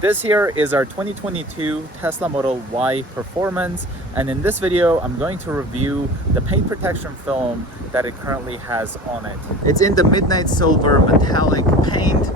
This here is our 2022 Tesla Model Y Performance, and in this video I'm going to review the paint protection film that it currently has on it. It's in the midnight silver metallic paint,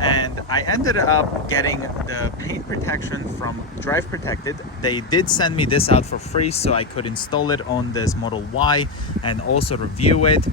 and I ended up getting the paint protection from Drive Protected. They did send me this out for free so I could install it on this Model Y and also review it.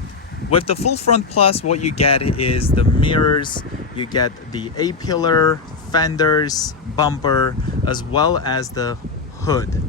With the full front plus, what you get is the mirrors, you get the A-pillar, fenders, bumper, as well as the hood.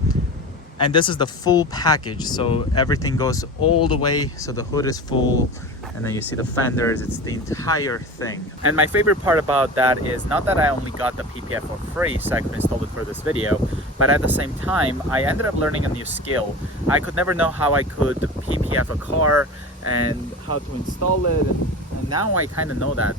And this is the full package, so everything goes all the way, so the hood is full, and then you see the fenders, it's the entire thing. And my favorite part about that is not that I only got the PPF for free so I could install it for this video, but at the same time I ended up learning a new skill. I could never know how I could PPF a car and how to install it, and now I kind of know that,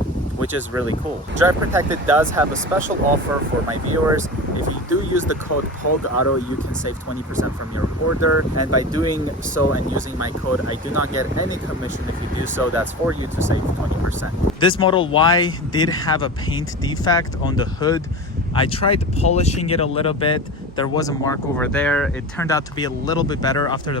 which is really cool. Drive Protected does have a special offer for my viewers. If you do use the code POGAuto, you can save 20% from your order, and by doing so and using my code, I do not get any commission if you do so. That's for you to save 20%. This Model Y did have a paint defect on the hood. I tried polishing it a little bit. There was a mark over there. It turned out to be a little bit better after the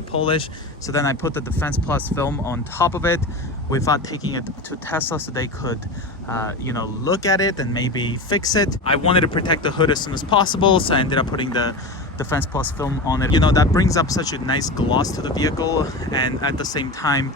polish. So then I put the Defense Plus film on top of it without taking it to Tesla so they could, look at it and maybe fix it. I wanted to protect the hood as soon as possible, so I ended up putting the Defense Plus film on it. That brings up such a nice gloss to the vehicle, and at the same time,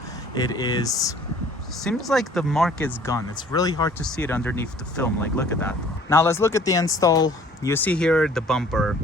seems like the mark is gone. It's really hard to see it underneath the film. Like, look at that. Now let's look at the install. You see here the bumper.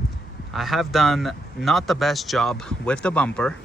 I have done not the best job with the bumper.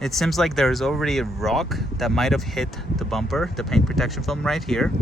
It seems like there's already a rock that might have hit the bumper, the paint protection film right here.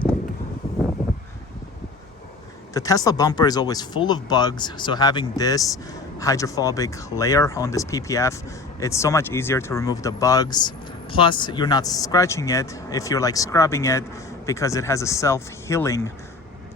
The Tesla bumper is always full of bugs, so having this hydrophobic layer on this PPF, it's so much easier to remove the bugs. Plus, you're not scratching it if you're like scrubbing it, because it has a self-healing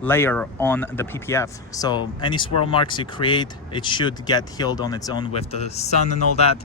layer on the PPF. So any swirl marks you create, it should get healed on its own with the sun and all that.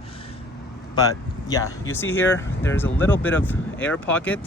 But yeah, you see here, there's a little bit of air pocket,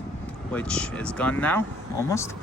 which is gone now, almost.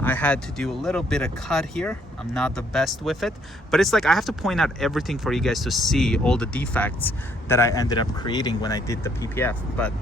I had to do a little bit of cut here. I'm not the best with it, but it's like I have to point out everything for you guys to see all the defects that I ended up creating when I did the PPF. But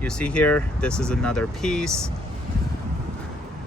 you see here, this is another piece.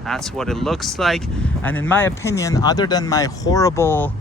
That's what it looks like. And in my opinion, other than my horrible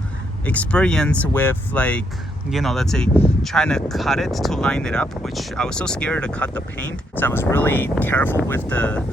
experience with, like, let's say trying to cut it to line it up, which I was so scared to cut the paint, so I was really careful with the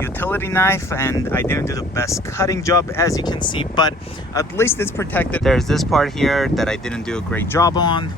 utility knife, and I didn't do the best cutting job, as you can see, but at least it's protected. There's this part here that I didn't do a great job on,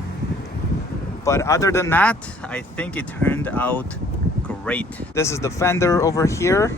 but other than that, I think it turned out great. This is the fender over here.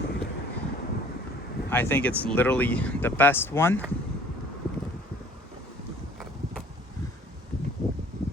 I think it's literally the best one.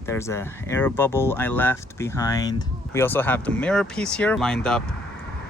There's an air bubble I left behind. We also have the mirror piece here lined up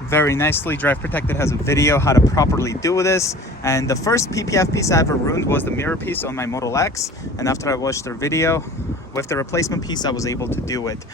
very nicely. Drive Protected has a video how to properly do this, and the first PPF piece I ever ruined was the mirror piece on my Model X, and after I watched their video with the replacement piece, I was able to do it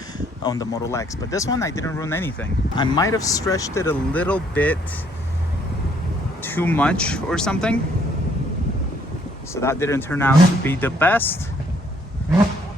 on the Model X. But this one, I didn't ruin anything. I might have stretched it a little bit too much or something, so that didn't turn out to be the best.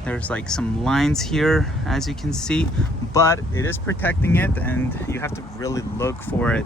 There's like some lines here, as you can see, but it is protecting it, and you have to really look for it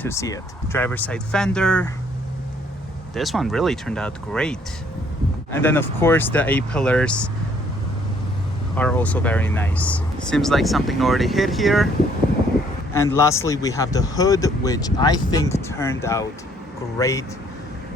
to see it. Driver's side fender. This one really turned out great. And then of course the A-pillars are also very nice. Seems like something already hit here. And lastly, we have the hood, which I think turned out great.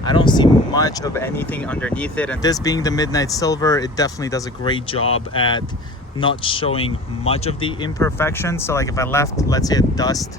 I don't see much of anything underneath it, and this being the midnight silver, it definitely does a great job at not showing much of the imperfections. So like if I left, let's say, a dust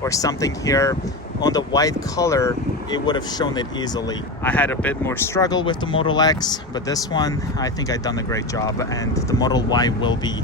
or something here on the white color, it would have shown it easily. I had a bit more struggle with the Model X, but this one, I think I've done a great job, and the Model Y will be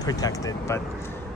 protected. But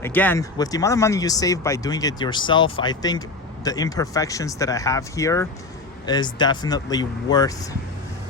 again, with the amount of money you save by doing it yourself, I think the imperfections that I have here is definitely worth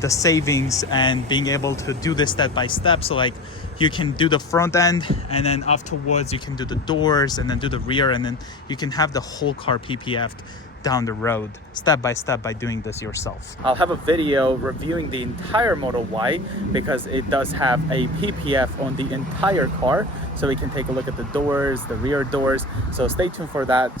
the savings and being able to do this step by step. So like you can do the front end, and then afterwards you can do the doors, and then do the rear, and then you can have the whole car PPF'd down the road step by step by doing this yourself. I'll have a video reviewing the entire Model Y because it does have a PPF on the entire car, so we can take a look at the doors, the rear doors. So stay tuned for that.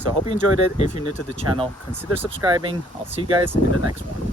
So hope you enjoyed it. If you're new to the channel, consider subscribing. I'll see you guys in the next one.